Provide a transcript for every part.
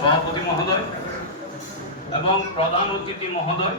সভাপতি মহোদয় এবং প্রধান অতিথি মহোদয়,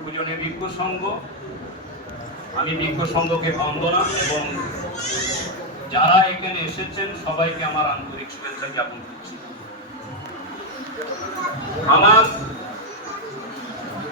পূজনীয় ভিক্ষু সংঘ, আমি ভিক্ষু সংঘকে বন্দনা এবং যারা এখানে এসেছেন সবাইকে আমার আন্তরিক শুভেচ্ছা জ্ঞাপন করছি। আমার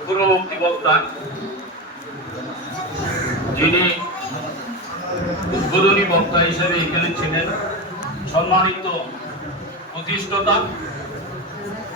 পূর্ববর্তী বক্তা যিনি উদ্বোধনী বক্তা হিসেবে এখানে ছিলেন, সম্মানিত প্রতিষ্ঠাতা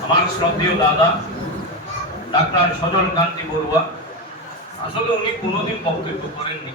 আমার শ্রদ্ধেয় দাদা ডাক্তার সজল কান্তি বড়ুয়া। আসলে উনি কোনোদিন বক্তব্য করেননি,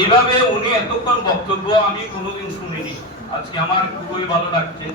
এইভাবে উনি এতক্ষণ বক্তব্য আমি কোনোদিন শুনিনি। আজকে আমার খুবই ভালো লাগছে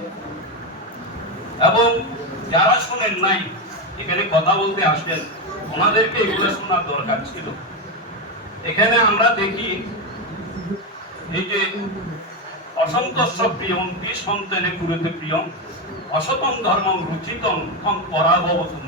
এবং যারা শুনেন নাই এখানে কথা বলতে আসেন ওনাদেরকে এগুলো শোনার দরকার ছিল। এখানে আমরা দেখি এই যে অসন্তস্য প্রিয়ম কি সন্তানে গুরুতে প্রিয়ম অসতম ধর্ম রুচিতম কম পরাভবতম।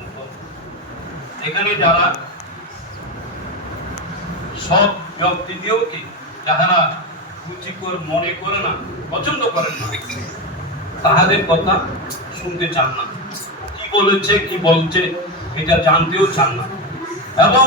এখানে যারা সব ব্যক্তিকেও কি যাহারা রুচিকর মনে করে না, পছন্দ করেন না, তাহাদের কথা শুনতে চান না, কি বলেছে কি বলছে এটা জানতেও চান না। এবং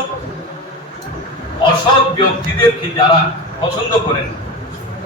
অসৎ ব্যক্তিদেরকে যারা পছন্দ করেন,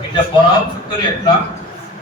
এটা পরাভ সূত্রের একটা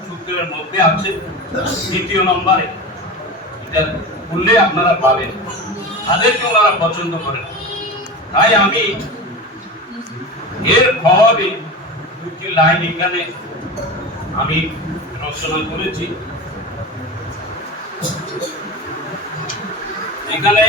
সূত্রের মধ্যে আছে, ২য় নম্বরে এটা বললে আপনারা পাবেন, তাদেরকে ওনারা পছন্দ করেন। তাই আমি এর প্রভাবে দুটি লাইন এখানে আমি রচনা করেছি। এখানে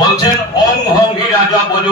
বলছেন ওং হং হি রাজা বজ